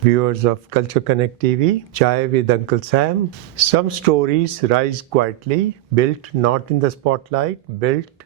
viewers of Culture Connect TV, Chai with Uncle Sam. Some stories rise quietly, built not in the spotlight, built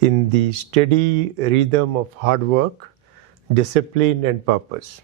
in the steady rhythm of hard work, discipline and purpose.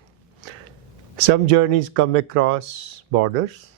Some journeys come across borders,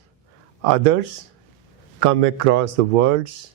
others come across the worlds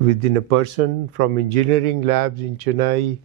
within a person, from engineering labs in Chennai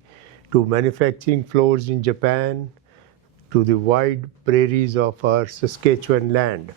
to manufacturing floors in Japan to the wide prairies of our Saskatchewan land.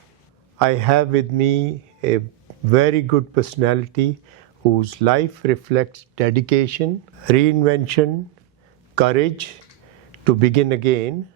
I have with me a very good personality whose life reflects dedication, reinvention, courage to begin again,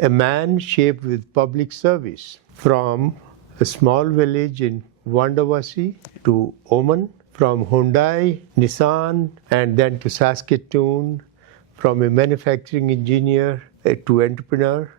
a man shaped with public service. From a small village in Vandavasi to Oman, from Hyundai, Nissan, and then to Saskatoon, from a manufacturing engineer to entrepreneur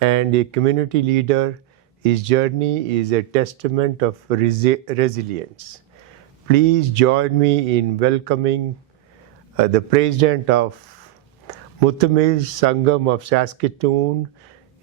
and a community leader, his journey is a testament of resilience. Please join me in welcoming the president of Muthamizh Sangam of Saskatoon,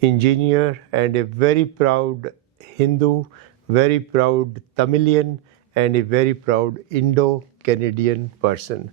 engineer and a very proud Hindu, very proud Tamilian, and a very proud Indo-Canadian person,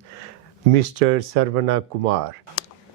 Mr. Saravanakumar.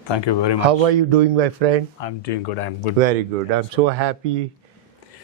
Thank you very much. How are you doing, my friend? I'm doing good. I'm good. Very good. I'm so happy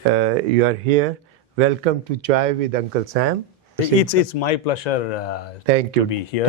you are here. Welcome to Chai with Uncle Sam. It's my pleasure thank you. to be here.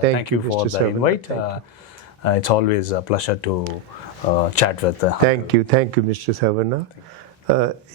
Thank you for Mr. the invite. It's always a pleasure to chat with. Thank you, Mr. Savana.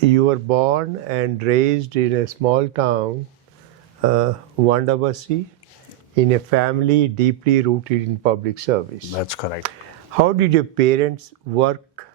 You were born and raised in a small town, Vandavasi, in a family deeply rooted in public service. That's correct. How did your parents' work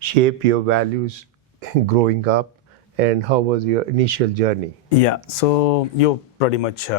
shape your values growing up, and how was your initial journey? Yeah, so you pretty much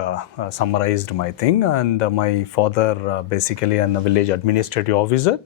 summarized my thing. And my father basically a village administrative officer.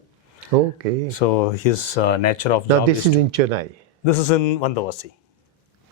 Okay. So his nature of now job this is in Chennai. This is in Vandavasi.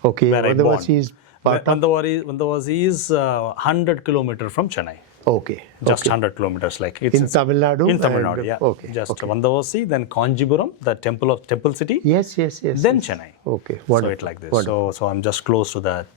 Okay, Vandavasi is part of... Vandavasi is 100 kilometers from Chennai. Okay. Just 100 kilometers, like it's in Tamil Nadu. In Tamil Nadu, yeah. Okay. Just Vandavasi, then Kanjipuram, the temple city. Yes. Then Chennai. Okay. Wonderful. So it like this. So I'm just close to that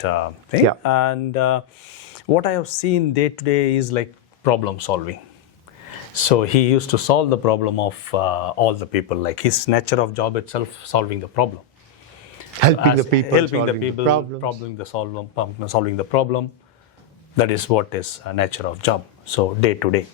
thing. Yeah. And what I have seen day to day is like problem solving. So he used to solve the problem of all the people. Like his nature of job itself, solving the problem. Helping the people, solving the problem. That is what is a nature of job. So day to day.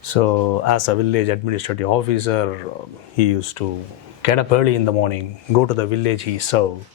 So as a village administrative officer, he used to get up early in the morning, go to the village he served,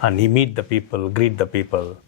and he meet the people, greet the people.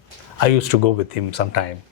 I used to go with him sometime,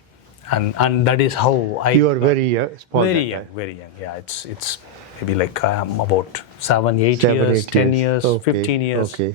and that is how I. You are very small. Very young. Yeah, it's maybe like I'm about 7, 8 years, 10 years, okay. 15 years. Okay.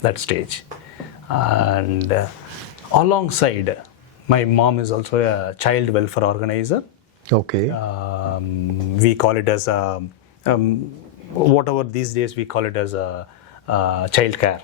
That stage, and alongside. My mom is also a child welfare organizer. Okay. We call it as a, whatever these days we call it as a child care.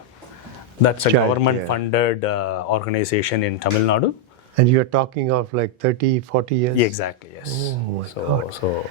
That's a government-funded organization in Tamil Nadu. And you're talking of like 30, 40 years? Yeah, exactly, yes. Oh my God.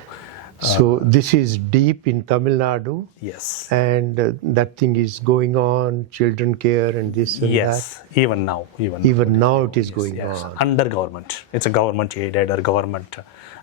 So this is deep in Tamil Nadu. Yes. And that thing is going on, children care and this and that. Even now. Even now it is going on. Under government. It's a government aided or government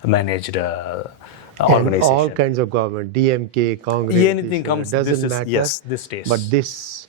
managed organization. All kinds of government, DMK, Congress. Anything comes, doesn't matter. Yes, this stays. But this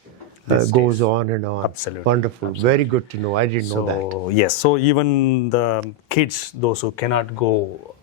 goes on and on. Absolutely. Wonderful. Absolutely. Very good to know. I didn't know that. Yes. So even the kids, those who cannot go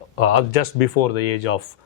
just before the age of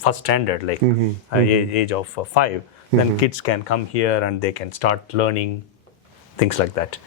first standard, like age of 5, then kids can come here and they can start learning things like that.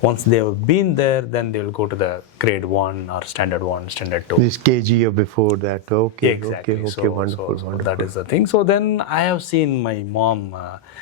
Once they have been there, then they will go to the grade 1 or standard 1, standard 2. This KG or before that. Okay. Yeah, exactly. Okay. Wonderful. So that is the thing. So then I have seen my mom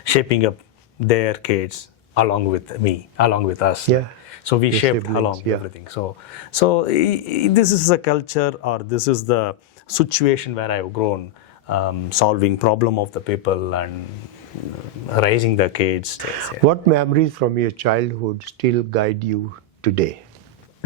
shaping up their kids along with me, along with us. Yeah. So we shaped along everything. So this is the culture, or this is the situation where I have grown, solving problem of the people and raising the kids. What memories from your childhood still guide you today?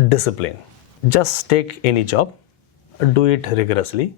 Discipline. Just take any job, do it rigorously.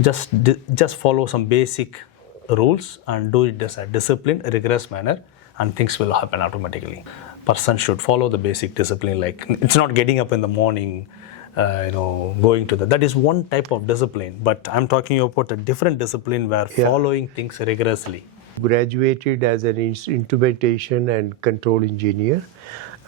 Just follow some basic rules and do it as a disciplined, rigorous manner, and things will happen automatically. Person should follow the basic discipline. Like, it's not getting up in the morning, going to that is one type of discipline. But I'm talking about a different discipline where following things rigorously. Graduated as an instrumentation and control engineer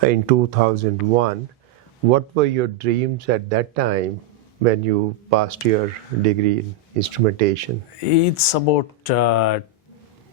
in 2001. What were your dreams at that time when you passed your degree in instrumentation? It's about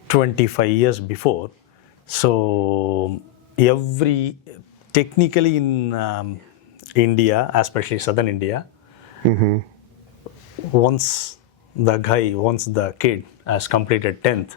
25 years before. So technically in India, especially southern India, once the kid has completed 10th,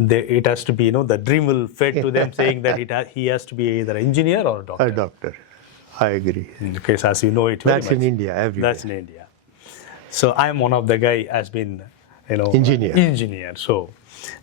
it has to be, the dream will fade to them saying that he has to be either an engineer or a doctor. A doctor. I agree. Because as you know it very That's much. in India, everywhere. That's in India. So I'm one of the guy has been, engineer. So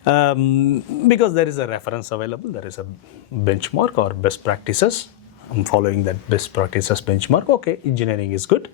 because there is a reference available, there is a benchmark or best practices. I'm following that best practices benchmark. Okay, engineering is good,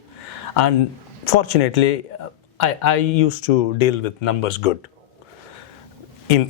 and fortunately, I used to deal with numbers good. In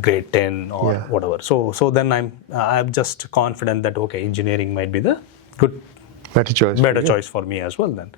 grade 10 or whatever. So then I'm just confident that okay, engineering might be the better choice for me as well. Then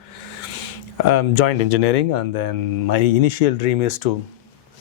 joined engineering, and then my initial dream is to,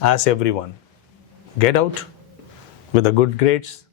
as everyone, get out with the good grades,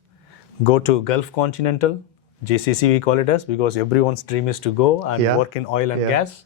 go to Gulf Continental, GCC we call it as, because everyone's dream is to go and work in oil and gas.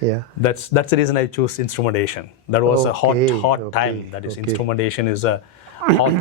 Yeah, that's the reason I chose instrumentation. That was a hot time. That is, instrumentation is a hot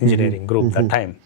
engineering group that time.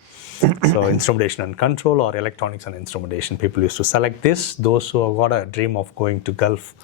So instrumentation and control, or electronics and instrumentation, people used to select this. Those who have got a dream of going to Gulf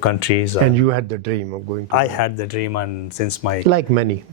countries. And you had the dream of going to. I had the dream, and since my like many.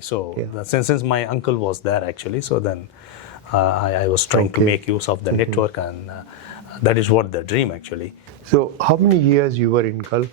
So since my uncle was there actually, so then I was trying to make use of the network, and that is what the dream actually. So how many years you were in Gulf?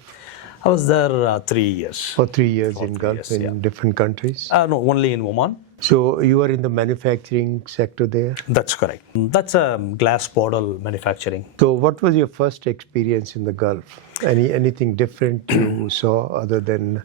I was there 3 years. For 3 years in Gulf, in different countries? No, only in Oman. So you were in the manufacturing sector there? That's correct. That's a glass bottle manufacturing. So what was your first experience in the Gulf? Anything different you saw other than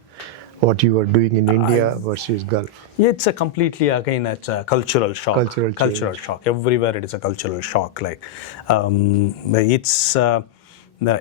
what you were doing in India versus Gulf? It's a completely, again, it's a cultural shock. Cultural shock. Everywhere it is a cultural shock. Like,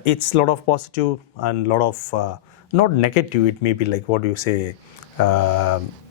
it's a lot of positive and lot of, not negative, it may be like, what do you say,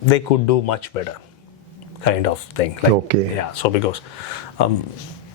they could do much better kind of thing. Like, yeah, so because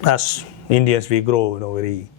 as Indians, we grow, very,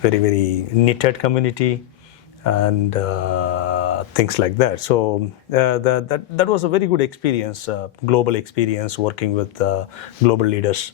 very, very knitted community and things like that. So that was a very good experience, global experience, working with global leaders.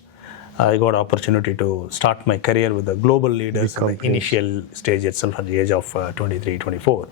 I got opportunity to start my career with the global leaders in the initial stage itself at the age of 23, 24.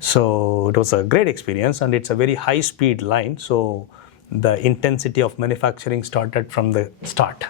So it was a great experience, and it's a very high speed line. So the intensity of manufacturing started from the start.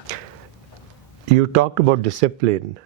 You talked about discipline.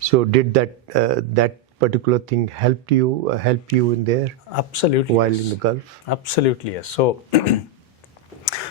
So did that particular thing help you in there? Absolutely. While in the Gulf? Absolutely, yes. So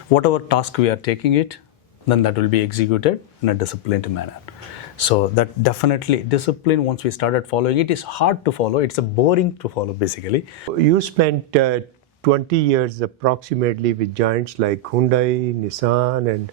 whatever task we are taking it, then that will be executed in a disciplined manner. So that definitely discipline, once we started following it, is hard to follow. It's boring to follow, basically. You spent 20 years approximately with giants like Hyundai, Nissan, and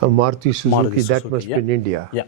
Maruti Suzuki. That must be in India. Yeah.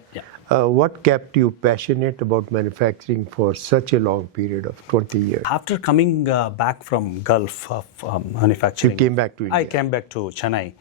What kept you passionate about manufacturing for such a long period of 20 years? After coming back from Gulf of manufacturing, you came back to India? I came back to Chennai.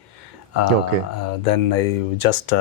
Then I just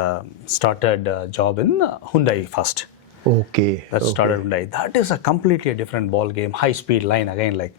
started a job in Hyundai first. Started Hyundai. That is a completely different ball game. High speed line again, like.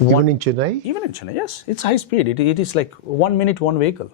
Even in Chennai? Even in Chennai, yes. It's high speed. It is like 1 minute, one vehicle.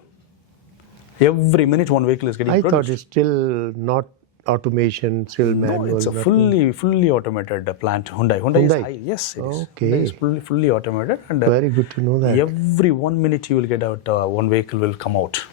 Every minute, one vehicle is getting produced. I thought it's still not automation, still manual. No, it's a fully automated plant. Hyundai is high. Yes, it is. Hyundai is fully automated. And very good to know that. Every 1 minute you will get out, one vehicle will come out.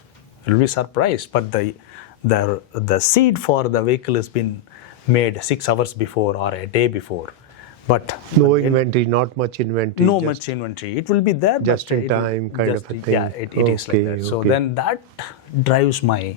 You'll be surprised. But the seed for the vehicle has been made 6 hours before or a day before. But no inventory, not much inventory. No much inventory. It will be there. Just in time kind of a thing. Yeah, it is like that. So then that drives my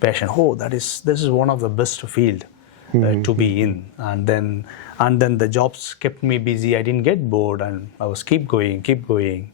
passion. This is one of the best field to be in. And then And then the jobs kept me busy. I didn't get bored, and I was keep going.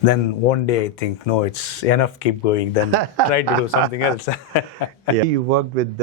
Then one day I think, no, it's enough, keep going. Then try to do something else. Yeah. You worked with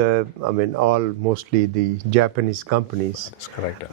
mostly the Japanese companies. That's correct.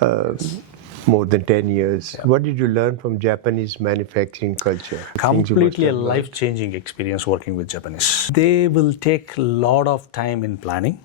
More than 10 years. Yeah. What did you learn from Japanese manufacturing culture? Completely a life-changing experience working with Japanese. They will take a lot of time in planning.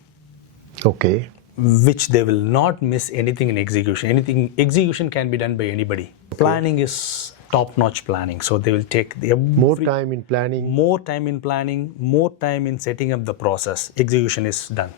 Okay. Which they will not miss anything in execution. Execution can be done by anybody. Okay. Planning is top-notch planning. So they will take more time in planning. More time in setting up the process. Execution is done.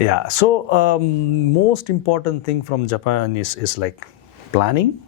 Yeah, so most important thing from Japan is like planning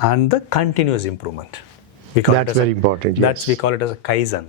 and the continuous improvement. That's very important. Yes. We call it as a kaizen.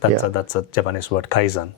That's a Japanese word, kaizen.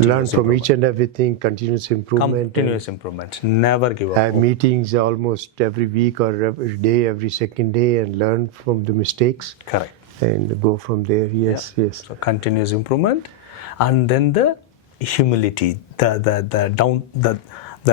Learn from each and everything, continuous improvement. Continuous improvement. Never give up. Have meetings almost every week or every day, every second day, and learn from the mistakes. Correct. And go from there. Yes. So continuous improvement, and then the humility, the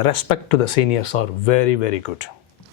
respect to the seniors are very, very good.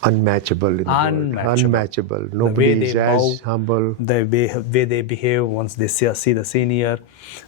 Unmatchable in the world. Unmatchable. Nobody is as humble. The way they behave once they see the senior,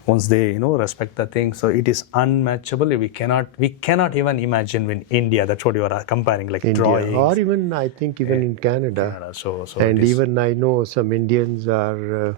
once they respect the thing. So it is unmatchable. We cannot even imagine in India. That's what you are comparing, like India, drawings. or even I think in Canada. So and even I know some Indians are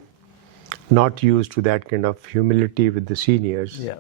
not used to that kind of humility with the seniors. Yeah.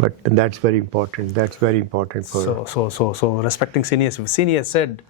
But that's very important. That's very important for. So respecting seniors. If senior said,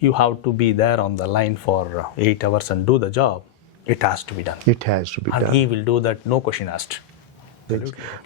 you have to be there on the line for 8 hours and do the job, it has to be done. It has to be done. And he will do that, no question asked.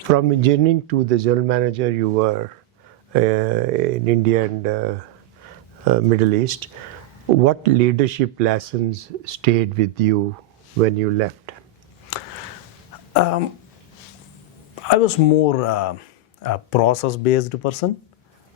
From engineering to the general manager, you were in India and Middle East. What leadership lessons stayed with you when you left? I was more a process-based person.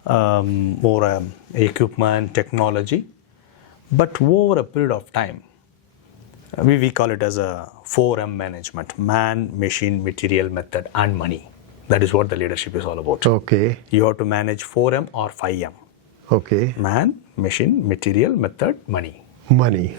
More equipment, technology, but over a period of time, we call it as a 4M management: man, machine, material, method, and money. That is what the leadership is all about. Okay. You have to manage 4M or 5M. Okay. Man, machine, material, method, money. Money.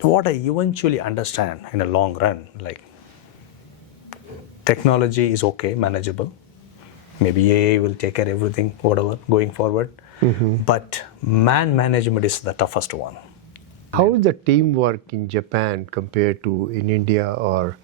What I eventually understand in the long run, like technology is okay, manageable. Maybe AI will take care of everything, whatever, going forward. Mm-hmm. But man management is the toughest one. How is the teamwork in Japan compared to in India or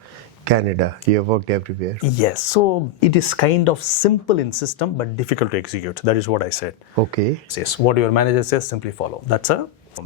Canada? You have worked everywhere. Yes, so it is kind of simple in system, but difficult to execute. That is what I said. Okay. Yes, what your manager says, simply follow.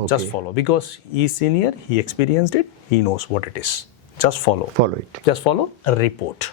Just follow. Because he is senior, he experienced it, he knows what it is. Just follow. Follow it. Just follow, report.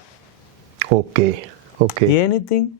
Okay. Anything,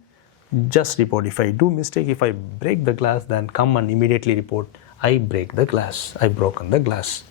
just report. If I do mistake, if I break the glass, then come and immediately report, I break the glass, I broken the glass.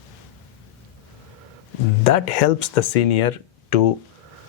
That helps the senior to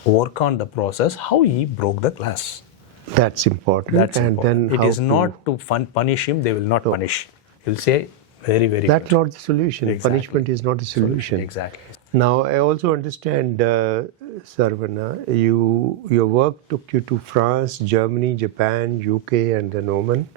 work on the process, how he broke the glass. That's important. Then it is not to punish him, they will not punish. He'll say, very, very That's good. not the solution. Exactly. Punishment is not the solution. Exactly. Now, I also understand, Saravana, your work took you to France, Germany, Japan, UK, and then Oman.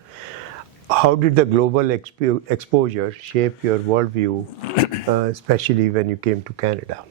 How did the global exposure shape your worldview, especially when you came to Canada?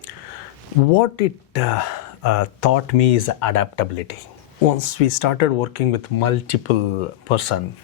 What it taught me is adaptability. Once we started working with multiple person,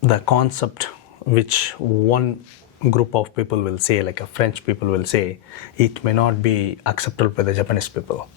the concept which one group of people will say, like a French people will say, it may not be acceptable by the Japanese people.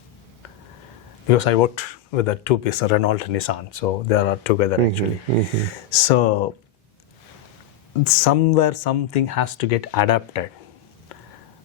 Because I worked with the two pieces, Renault and Nissan, so they are together actually. Mm-hmm. So somewhere something has to get adapted.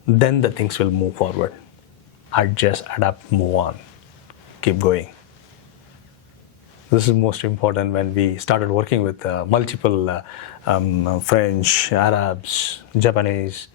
Then the things will move forward. Adjust, adapt, move on, keep going. This is most important when we started working with multiple French, Arabs, Japanese,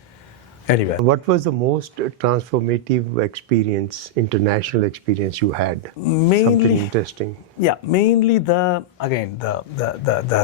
anywhere. What was the most transformative experience, international experience you had? Something interesting. Yeah, mainly the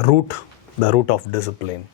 root of discipline.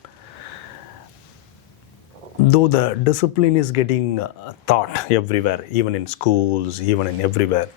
Though the discipline is getting taught everywhere, even in schools, even in everywhere,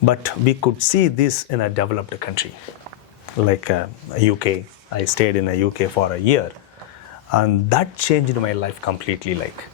but we could see this in a developed country. like UK. I stayed in the UK for a year, and that changed my life completely. Like,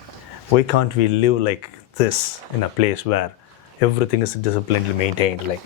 why can't we live like this in a place where everything is disciplinedly maintained, like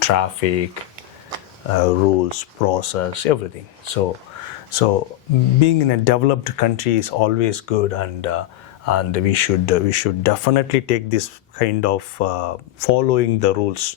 traffic, rules, process, everything. So being in a developed country is always good, and we should definitely take this kind of following the rules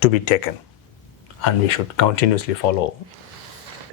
to be taken, and we should continuously follow.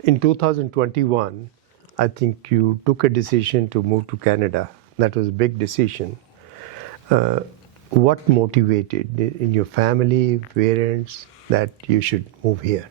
In 2021, I think you took a decision to move to Canada. That was a big decision. What motivated in your family, parents, that you should move here?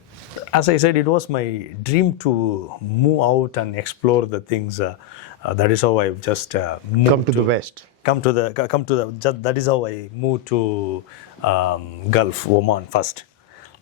As I said, it was my dream to move out and explore the things. That is how I just moved Come to the West. That is how I moved to Gulf, Oman first.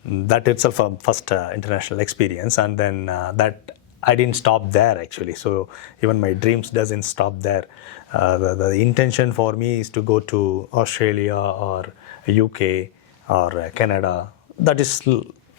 That itself a first international experience, and then that I didn't stop there actually. So even my dreams doesn't stop there. The intention for me is to go to Australia or UK or Canada. That is,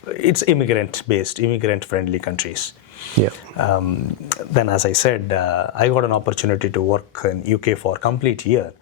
it's immigrant-friendly countries. Yeah. Then, as I said, I got an opportunity to work in UK for a complete year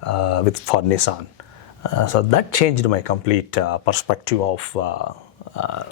for Nissan. So that changed my complete perspective of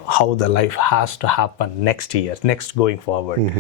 how the life has to happen next going forward.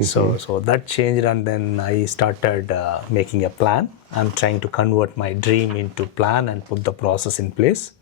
So that changed, and then I started making a plan. I'm trying to convert my dream into plan and put the process in place.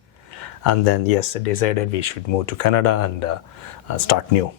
And then, yes, decided we should move to Canada and start new.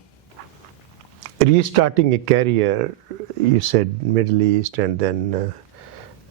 Restarting a career, you said Middle East, and then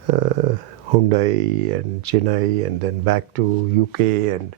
Hyundai and Chennai, and then back to UK, and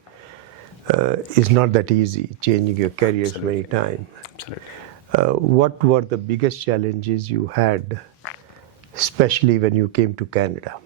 it's not that easy, changing your careers many times. Absolutely. What were the biggest challenges you had, especially when you came to Canada?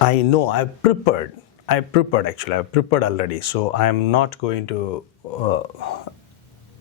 I know, I prepared already. So I'm not going to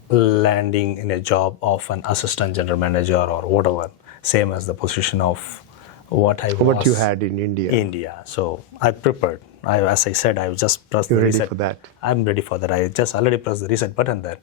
landing in a job of an assistant general manager or whatever, same as the position of what you had in India. So I prepared. As I said, I just pressed the reset. Ready for that? I'm ready for that. I just already pressed the reset button there.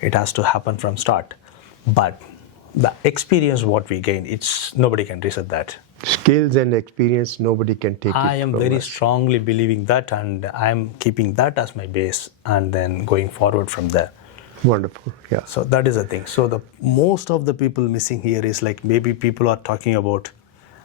It has to happen from start. But the experience what we gain, nobody can reset that. Skills and experience, nobody can take it I am very us. strongly believing that, and I am keeping that as my base, and then going forward from there. Wonderful, yeah. So that is the thing. So the most of the people missing here is like, maybe people are talking about,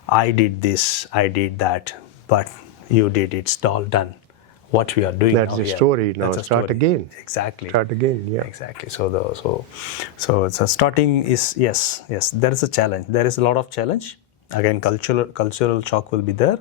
I did this, I did that, but you did, it's all done. What we are doing That's now. the story now. Start again. Exactly. Start again, yeah. Exactly. So starting is, yes, there is a challenge. There is a lot of challenge. Again, cultural shock will be there,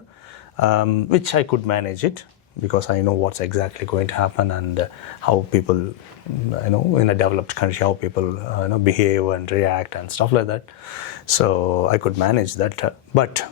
which I could manage it, because I know what's exactly going to happen, and how people, in a developed country, how people, behave and react and stuff like that. So I could manage that. But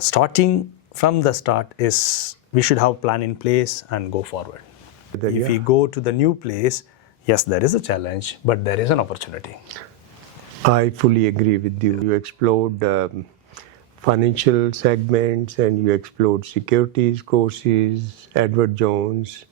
starting from the start is, we should have a plan in place and go forward. If we go to the new place, yes, there is a challenge, but there is an opportunity. I fully agree with you. You explored financial segments, and you explored securities courses, Edward Jones.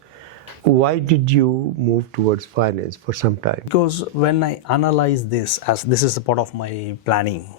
Why did you move towards finance for some time? Because when I analyze this, as this is a part of my planning,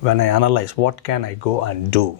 when I analyze what can I go and do.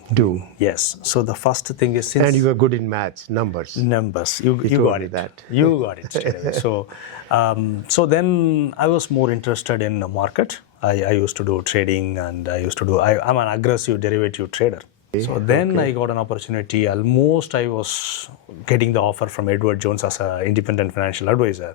Yes. So the first thing is, since... And you were good in maths, numbers. You got it. That. You got it straight away. So then I was more interested in the market. I used to do trading, and I'm an aggressive derivative trader. So then I got an opportunity. Almost I was getting the offer from Edward Jones as an independent financial advisor.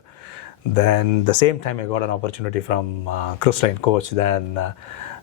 Then the same time I got an opportunity from Krith coach.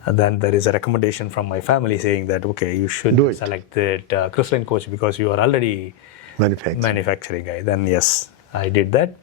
Then there is a recommendation from my family saying that, okay, you should select that Krith coach because you are already manufacturing guy. Then yes, I did that.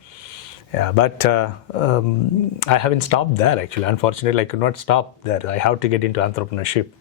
Yeah, but I haven't stopped there actually. Unfortunately, I could not stop there. I have to get into entrepreneurship.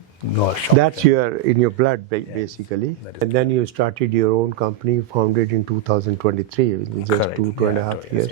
That's in your blood, basically. And then you started your own company, founded in 2023, just two and a half years.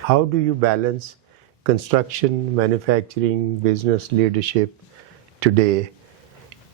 How do you balance construction, manufacturing, business leadership today?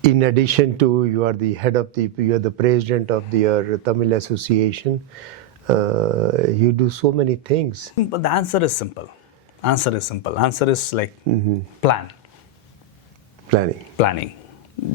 In addition to, you are the president of the Tamil Association. You do so many things. But the answer is simple. Answer is simple. Answer is like plan. Planning.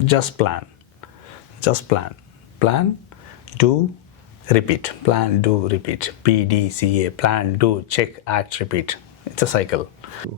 Just plan. Plan, do, repeat. Plan, do, repeat. PDCA. Plan, do, check, act, repeat. It's a cycle.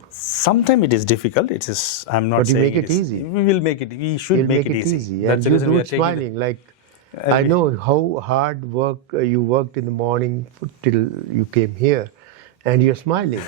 Sometimes it is difficult. It is. I'm not But you saying make it easy. We will make it. We should You'll make it easy. And That's the you reason do we are it taking smiling. Like, I know how hard you worked in the morning till you came here, and you're smiling.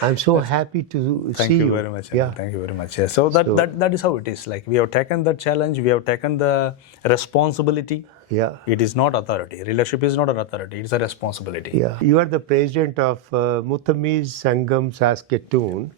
I'm so happy to Thank see you very much. Yeah. Thank you very much. Yeah. So that is how it is. Like we have taken the challenge. We have taken the responsibility. Yeah. It is not authority. Leadership is not an authority. It's a responsibility. Yeah. You are the president of Muthamizh Sangam, Saskatoon.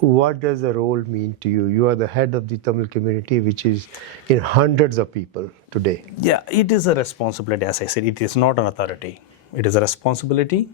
What does the role mean to you? You are the head of the Tamil community, which is in hundreds of people today. Yeah, it is a responsibility. As I said, it is not an authority. It is a responsibility,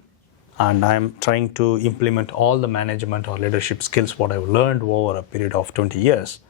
and I am trying to implement all the management or leadership skills what I've learned over a period of 20 years.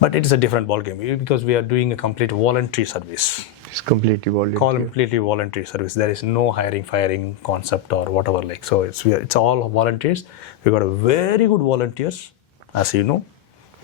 But it is a different ballgame because we are doing a complete voluntary service. It's completely voluntary. Completely voluntary service. There is no hiring, firing concept or whatever. Like so, it's all volunteers. We got a very good volunteers, as you know.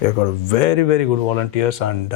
We have got a very, very good volunteers, and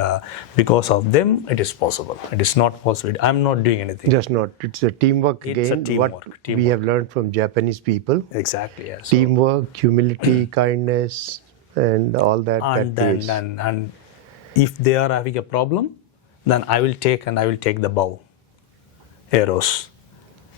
because of them, it is possible. It is not possible. I'm not doing anything. Just not. It's a teamwork It's again. a teamwork. What we have learned from Japanese people. Exactly. Yeah. So, Teamwork, humility, kindness, and all that. and if they are having a problem, then I will take the bow, arrows,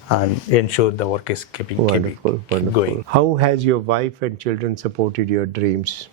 and ensure the work is keeping going. How has your wife and children supported your dreams?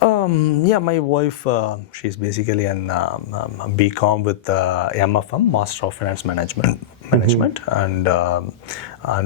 Yeah, my wife, she's basically an BCom with MFM, Master of Finance Management, and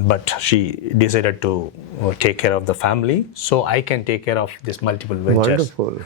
but she decided to take care of the family, so I can take care of this multiple ventures. Wonderful,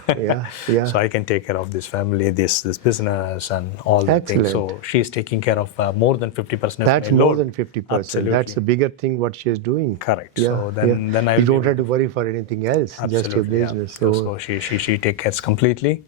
yeah. So I can take care of this family, this business, and all the things. So she's taking care of more than 50%. That's more than 50%. Absolutely. That's a bigger thing what she's doing. Correct. Yeah, So then I you don't have to worry for anything else. Absolutely, just your business. Yeah. So she takes care completely.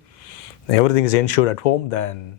Everything is ensured at home. Then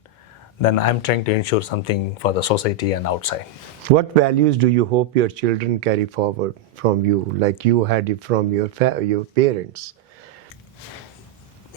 I'm trying to ensure something for the society and outside. What values do you hope your children carry forward from you, like you had it from your parents?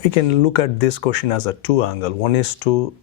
We can look at this question as a two angle. One is to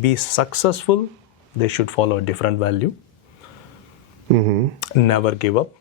be successful, they should follow a different value. Never give up.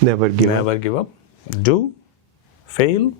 Never give up. Do, fail.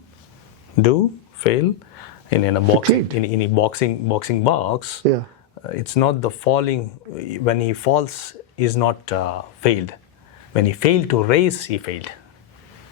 In a boxing box, yeah. It's not the falling. When he falls, is not failed. When he failed to raise, he failed.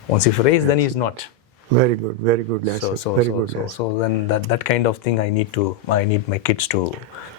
Once he raised, then he's not. Very good lesson. So then that kind of thing I need my kids to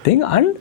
think. And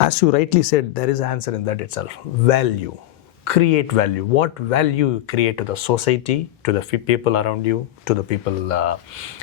as you rightly said, there is an answer in that itself. Value. Create value. What value you create to the society, to the people around you, to the people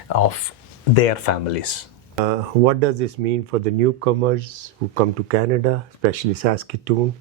of their families. What does this mean for the newcomers who come to Canada, especially Saskatoon,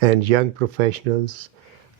and young professionals?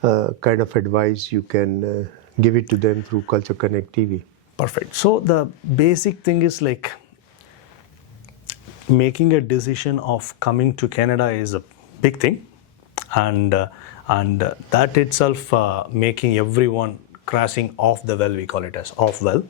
Kind of advice you can give it to them through Culture Connect TV. Perfect. So the basic thing is like making a decision of coming to Canada is a big thing, and that itself making everyone crashing off the well, we call it as off well.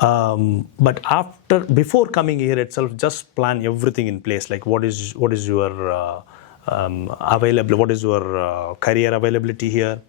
But before coming here itself, just plan everything in place. Like what is your available? What is your career availability here?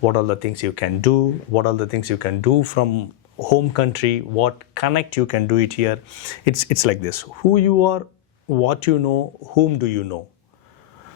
What are the things you can do? What are the things you can do from home country? What connect you can do it here? It's like this: who you are, what you know, whom do you know?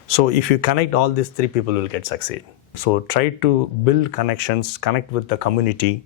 So if you connect all these three, people will succeed. So try to build connections, connect with the community.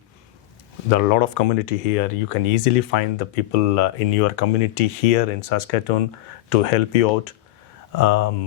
There are a lot of community here. You can easily find the people in your community here in Saskatoon to help you out.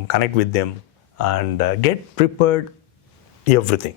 Connect with them and get prepared. Everything.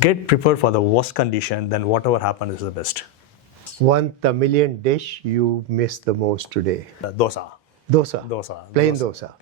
Get prepared for the worst condition. Then whatever happens is the best. One Tamilian dish you miss the most today? Dosa. Plain dosa.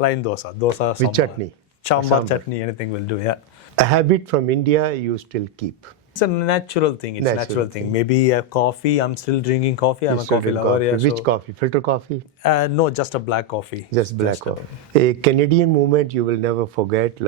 Dosa with chutney. Sambar chutney. Anything will do. Yeah. A habit from India you still keep? It's a natural thing. It's a natural thing. Maybe a coffee. I'm still drinking coffee. I'm a coffee lover. Yeah, which coffee? Filter coffee? No, just a black coffee. Just black coffee. A Canadian moment you will never forget.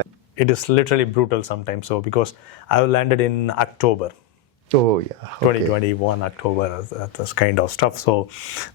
it is literally brutal sometimes. So because I landed in October. Oh yeah, okay. 2021 October, that's kind of stuff. So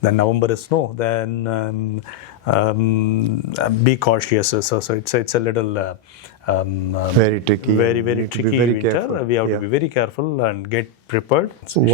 then November is snow. Then be cautious. So it's a little very tricky. Very tricky winter. Careful. We have to be very careful and get prepared.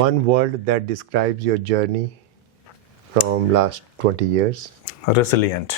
One word that describes your journey from last 20 years. Resilient.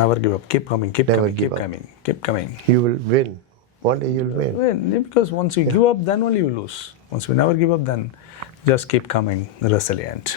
Never give up. Keep coming. Keep Never coming. give Keep up. coming. Keep coming. You will win. One day you'll win. Because once you give up, then only you lose. Once you never give up, then just keep coming. Resilience.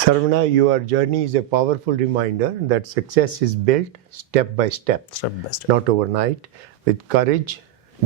Saravana, your journey is a powerful reminder that success is built step by step. Step by step. Not overnight, with courage,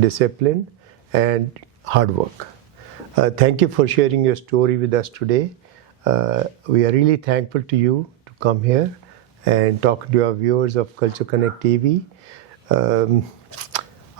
discipline, and hard work. Thank you for sharing your story with us today. We are really thankful to you to come here and talk to our viewers of Culture Connect TV.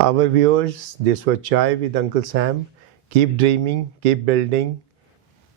Our viewers, this was Chai with Uncle Sam. Keep dreaming, keep building,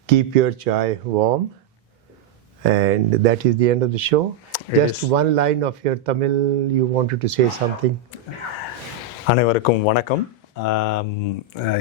keep your chai warm. And that is the end of the show. Just one line of your Tamil, you wanted to say something. அனைவருக்கும் வணக்கம்.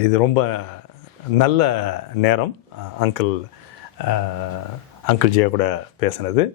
இது ரொம்ப நல்ல நேரம் uncle Jaya கூட பேசுனது.